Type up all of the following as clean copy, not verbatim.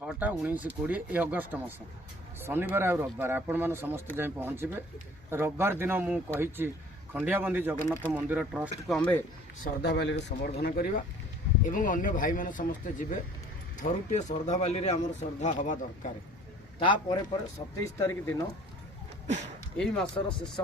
6टा 19 20 ए August मास शनिवार आ रविवार आपण मैंने समस्त जाए पहुँचे। रविवार दिन मुझे खंडियाबंदी जगन्नाथ मंदिर ट्रस्ट को आम श्रद्धावाली संवर्धन करवा एवं अन्य भाई मैंने समस्ते जीवे थरुटे श्रद्धावाली आमर श्रद्धा हवा दरकार। तापर 27 तारिख दिन यही मासर शेष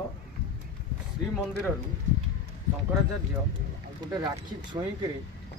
श्रीमंदिर शंकराचार्य गोटे राखी छुईक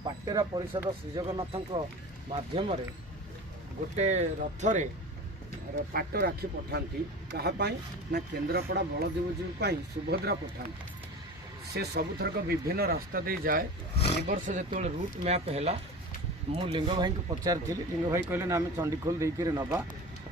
पाटेरा परिषद श्रीजगन्नाथ माध्यम गोटे रथरे पाट राखी पठाती कहापाई ना केन्द्रापड़ा बलदेवजी सुभद्रा पठाती से सबुथरक विभिन्न रास्ता दे जाए। ए वर्ष जो रूट मैप है मु लिंग भाई को पचारि लिंग भाई कहले ना आम चंडीखोल देकर नवा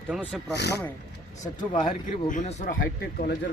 तेणु से प्रथम सेठू बाहर भुवनेश्वर हाईटेक कॉलेज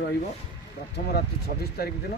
प्रथम राति 26 तारिख दिन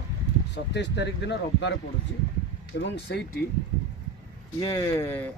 27 तारिख दिन रविवार पड़ुची एवं सेठी ये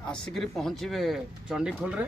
आसिक पहुँचे चंडीखोल रे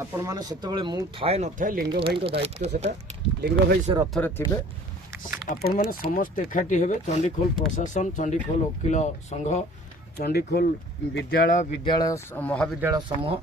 आपण मैंने से मु थाए न थाए लिंग भाई को दायित्व सेटा लिंग भाई से रथरे थे आपण मैंने समस्त एकाठी हेबे। चंडीखोल प्रशासन चंडीखोल वकील संघ चंडीखोल विद्यालय महाविद्यालय समूह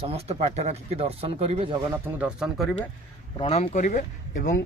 समस्त पाठ राखिकी दर्शन करेंगे जगन्नाथ को दर्शन करेंगे प्रणाम करेंगे एवं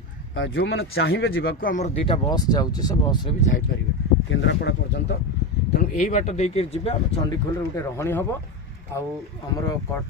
जो मैंने चाहिए जावाक आमर 2टा बस जाऊँगी से बस भी जापर केन्द्रापड़ा पर्यंत तेणु यही बाट देकर जी आम चंडीखोल गोटे रही हम आमर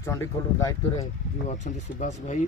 चंडीखोल दायित्व जो अच्छा सुभाष भाई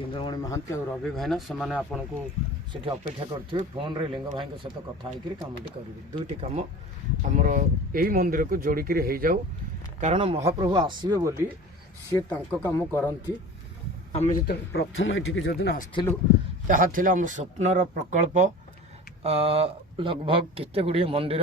इंद्रमणि महांती और रवि भाईना से आपन को सेठी अपेक्षा करते फोन रे लिंग भाई सहित कथा होकर कमटी करेंगे। 2टी कम आमर यही मंदिर को जोड़िक हो जाऊ कारण महाप्रभु आसवे बोली सी कम करती आम जो प्रथम ये जो दिन आसलु ताला आम स्वप्नर प्रकल्प लगभग केते गुड़िए मंदिर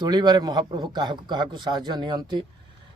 तोड़बार महाप्रभु क्या साहाय्य नियंती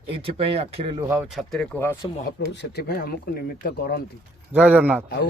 ये आखिरे लुहा छाती कुहास महाप्रभु से आमको निमित्त करती। जय जगन्नाथ। आउ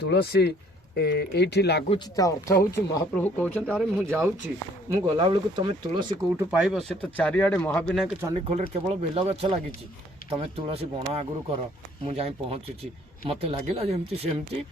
तुलसी ये लगुच अर्थ हूँ महाप्रभु कहते अरे मुझे जाऊँगी मु गला बेलू तुम तुलसी कौटू पाइब से तो चारिआडे महाविनायक चंडीखोल केवल बेल गछ लगी तुम तुलसी बण आगुरी कर मुझे पहुँचुची मत लगे जमती सेमती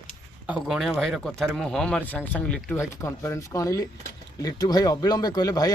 आ गणिया भाईर कथार मुझे हाँ मारी सांगे सांगे लिट्टू भाई की कन्फरेन्स को आनिली लिट्टू भाई अविलंबे कहले भाई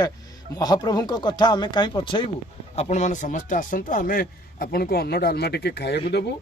महाप्रभु कथा आम कहीं पछेबू आपण मैंने समस्ते आसतु आम आपन को अन्न डालमा टे खाइबू देबू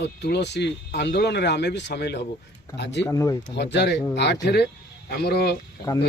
आ तुलसी आंदोलन रे आमे भी सामिल हबो। आज 1008 रे हमर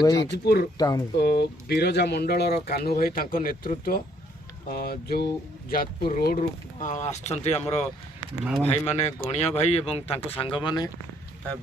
जाजपुर बिरजा मंडलर कान्हू भाई तांको नेतृत्व जो जाजपुर रोड रु आछंती हमर भाई माने गणिया भाई एवं तांको सांग माने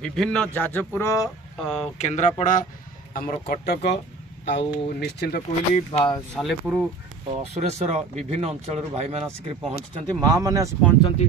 विभिन्न जाजपुर केन्द्रापड़ा हमर कटक आउ निश्चिंत कोहली सालेपुर असुरेश्वर विभिन्न अंचल भाई मैंने आसिक पहुँचती माँ मैंने आसी पहुँचती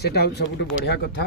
सेटा सब बढ़िया कथा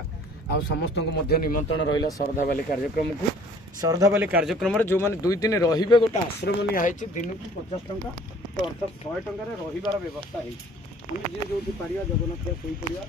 आ समस्त निमंत्रण रहा श्रद्धावाली कार्यक्रम को। श्रद्धावाली कार्यक्रम जो मैंने 2 दिन रे गोटे आश्रम निहाई दिन को 50 टंका तो अर्थात 100 टंकार रही व्यवस्था है जी जो पारिया जगन्नाथ शोई पड़ा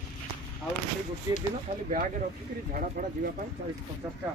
आउ गोटे दिन खाली ब्याग रखिक झाड़ा फाड़ा जावाई 40-50टा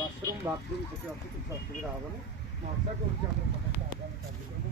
वाशरूम बाथरूम से अच्छी किसी असुविधा हेनी मैं आशा करुँच समस्त आगामी कार्यक्रम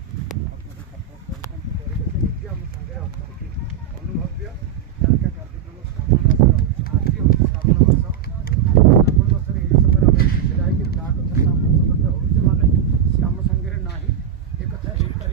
अनुभव्य कार्यक्रम आज हूँ श्रावण मास श्रावण मास समय आम सागे ना एक कथा हो पार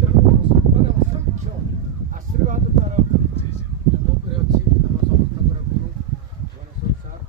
तेणु सबने असंख्य आशीर्वाद तार मोपर अच्छी आम समस्त गुरु गणेश्वर सार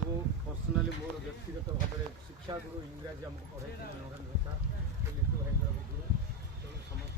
मो पर्सनाली मोर व्यक्तिगत भाव में शिक्षा गुरु इंग्राजी आमको पढ़ाई नरेंद्र सार लिटू भाई गुरु तेणु समस्त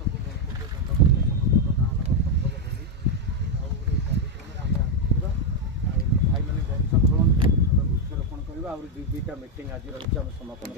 भाई मैंने गछ खोलते वृक्षरोपण करवा 2टा मीटिंग आज रही समापन।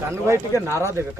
कानू भाई टे नारा देवे।